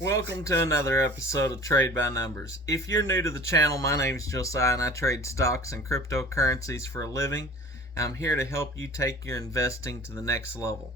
Welcome to another episode of Trade by Numbers. If you're new to the channel, my name is Josiah and I trade stocks and cryptocurrencies for a living. I'm here to help you take your investing to the next level.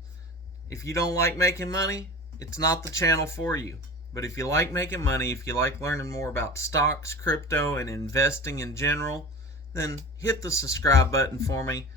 If you don't like making money, it's not the channel for you. But if you like making money, if you like learning more about stocks, crypto, and investing in general, then hit the subscribe button for me.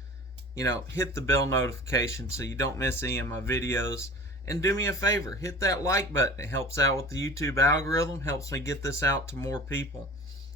Hit the bell notification so you don't miss any of my videos. And do me a favor, hit that like button. It helps out with the YouTube algorithm, helps me get this out to more people.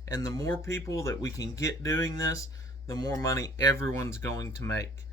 And the more people that we can get doing this, the more money everyone's going to make.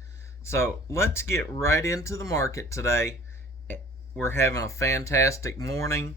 So let's get right into the market today. We're having a fantastic morning.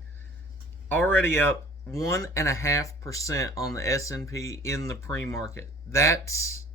Already up 1.5% on the S&P in the pre-market. That's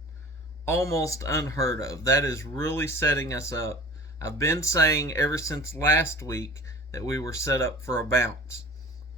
almost unheard of. That is really setting us up. I've been saying ever since last week that we were set up for a bounce.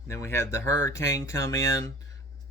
Then we had the hurricane come in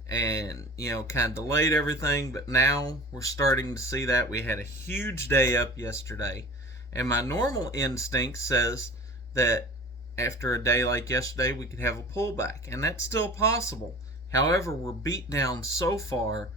and, kind of delayed everything, but now we're starting to see that. We had a huge day up yesterday, and my normal instinct says that after a day like yesterday, we could have a pullback, and that's still possible. However, we're beat down so far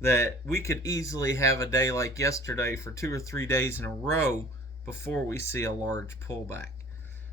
that we could easily have a day like yesterday for 2 or 3 days in a row before we see a large pullback.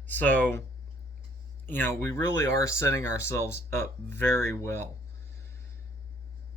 So, we really are setting ourselves up very well.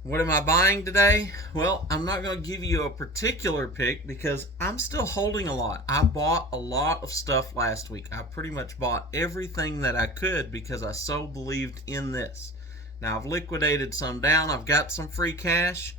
What am I buying today? Well, I'm not going to give you a particular pick because I'm still holding a lot. I bought a lot of stuff last week. I pretty much bought everything that I could because I so believed in this. Now, I've liquidated some down. I've got some free cash,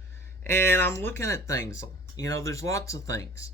and I'm looking at things. There's lots of things.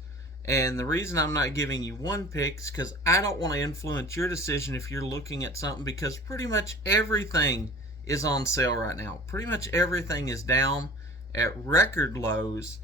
And the reason I'm not giving you one pick is because I don't want to influence your decision if you're looking at something, because pretty much everything is on sale right now. Pretty much everything is down at record lows,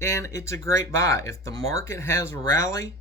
and it's a great buy. If the market has a rally,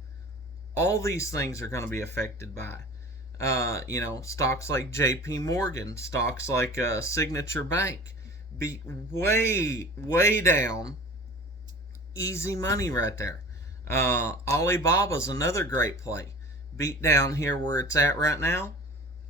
all these things are going to be affected by. Stocks like JP Morgan, stocks like Signature Bank, be way, way down. Easy money right there. Alibaba's another great play. Beat down here where it's at right now.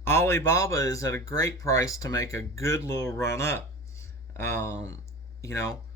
Alibaba is at a great price to make a good little run up.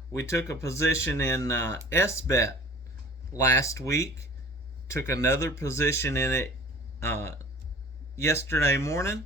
We took a position in SBET last week. Took another position in it yesterday morning.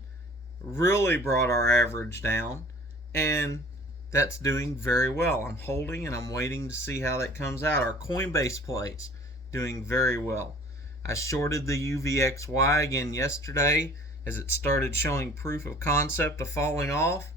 Really brought our average down, and that's doing very well. I'm holding and I'm waiting to see how that comes out. Our Coinbase plays doing very well. I shorted the UVXY again yesterday as it started showing proof of concept of falling off.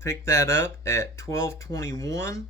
Picked that up at 12.21,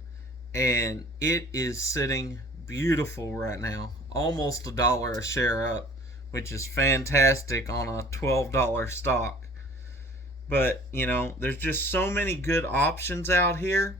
and it is sitting beautiful right now. Almost $1 a share up, which is fantastic on a $12 stock. But, there's just so many good options out here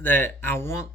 that I want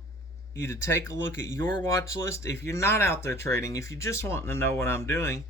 you to take a look at your watch list. If you're not out there trading, if you just want to know what I'm doing,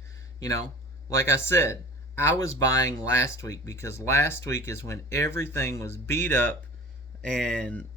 like I said, I was buying last week because last week is when everything was beat up and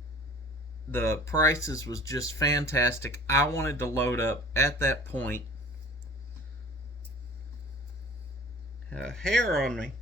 the prices was just fantastic. I wanted to load up at that point. Had a hair on me.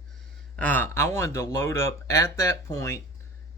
I wanted to load up at that point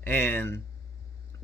and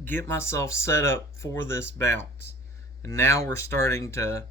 get myself set up for this bounce. And now we're starting to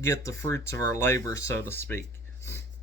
get the fruits of our labor, so to speak.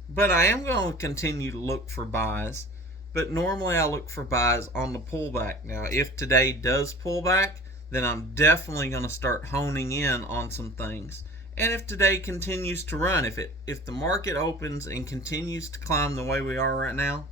But I am going to continue to look for buys. But normally I look for buys on the pullback. Now, if today does pull back, then I'm definitely going to start honing in on some things. And if today continues to run, if the market opens and continues to climb the way we are right now,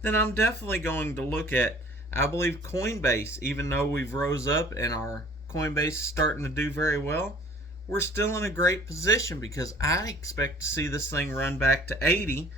then I'm definitely going to look at, I believe, Coinbase. Even though we've rose up and our Coinbase is starting to do very well, we're still in a great position because I expect to see this thing run back to 80.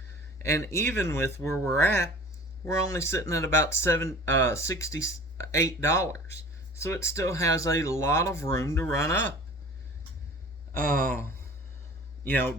And even with where we're at, we're only sitting at about $68. So it still has a lot of room to run up.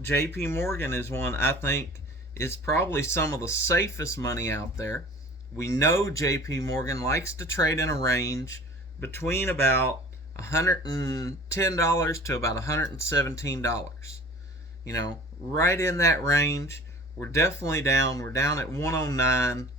JP Morgan is one I think is probably some of the safest money out there. We know JP Morgan likes to trade in a range between about $110 to about $117. Right in that range we're definitely down. We're down at 109.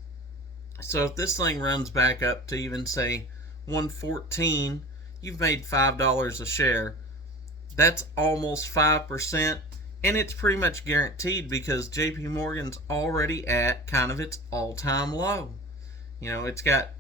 So if this thing runs back up to even say 114, you've made $5 a share. That's almost 5%, and it's pretty much guaranteed because JP Morgan's already at kind of its all-time low. You know, it's got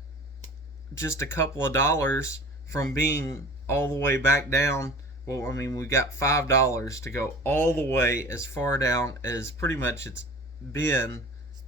just a couple of dollars from being all the way back down. Well, I mean, we got $5 to go all the way as far down as pretty much it's been,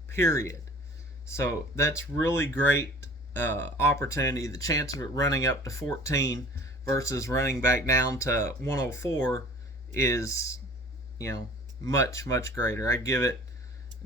period. So that's really great opportunity. The chance of it running up to 14 versus running back down to 104 is, you know, much, much greater. I give it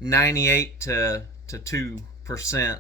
98 to 2%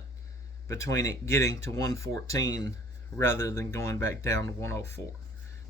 between it getting to 114 rather than going back down to 104.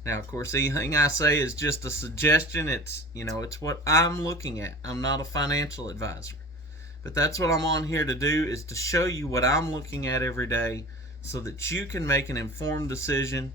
Now, of course, anything I say is just a suggestion. It's, you know, it's what I'm looking at. I'm not a financial advisor. But that's what I'm on here to do, is to show you what I'm looking at every day so that you can make an informed decision.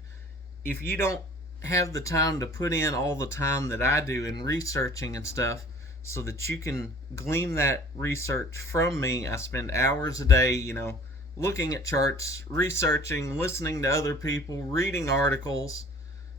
If you don't have the time to put in all the time that I do in researching and stuff so that you can glean that research from me, I spend hours a day, you know, looking at charts, researching, listening to other people, reading articles,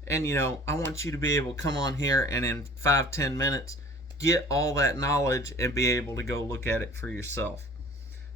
and, you know, I want you to be able to come on here and in 5-10 minutes get all that knowledge and be able to go look at it for yourself.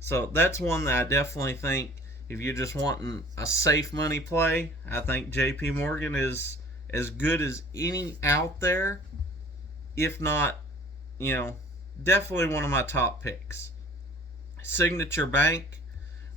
So that's one that I definitely think, if you're just wanting a safe money play, I think JP Morgan is as good as any out there. If not, you know, definitely one of my top picks. Signature Bank.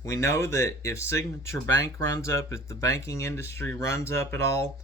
We know that if Signature Bank runs up, if the banking industry runs up at all,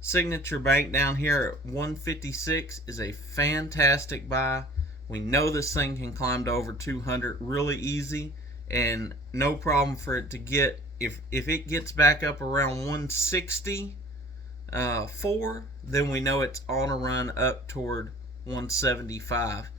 Signature Bank down here at 156 is a fantastic buy. We know this thing can climb to over 200 really easy, and no problem for it to get, if it gets back up around 164, then we know it's on a run up toward 175,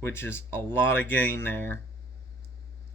which is a lot of gain there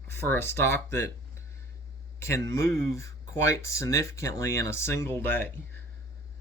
for a stock that can move quite significantly in a single day.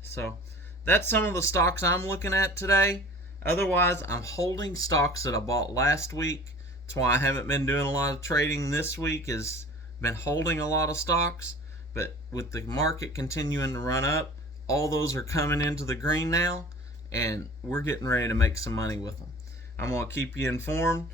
So that's some of the stocks I'm looking at today. Otherwise, I'm holding stocks that I bought last week. That's why I haven't been doing a lot of trading this week, is been holding a lot of stocks. But with the market continuing to run up, all those are coming into the green now, and we're getting ready to make some money with them. I'm going to keep you informed.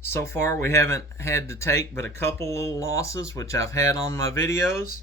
So far, we haven't had to take but a couple little losses, which I've had on my videos.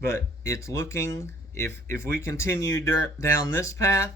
But it's looking, if we continue down this path,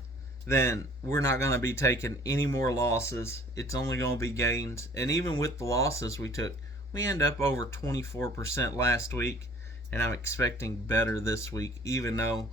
then we're not going to be taking any more losses. It's only going to be gains. And even with the losses we took, we end up over 24% last week. And I'm expecting better this week, even though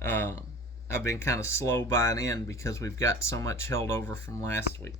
I've been kind of slow buying in because we've got so much held over from last week.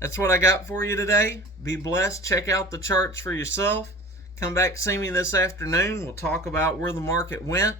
That's what I got for you today. Be blessed. Check out the charts for yourself. Come back, see me this afternoon. We'll talk about where the market went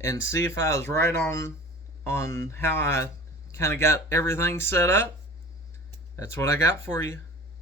and see if I was right on how I kind of got everything set up. That's what I got for you.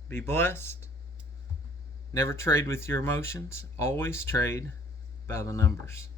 Be blessed. Never trade with your emotions. Always trade by the numbers.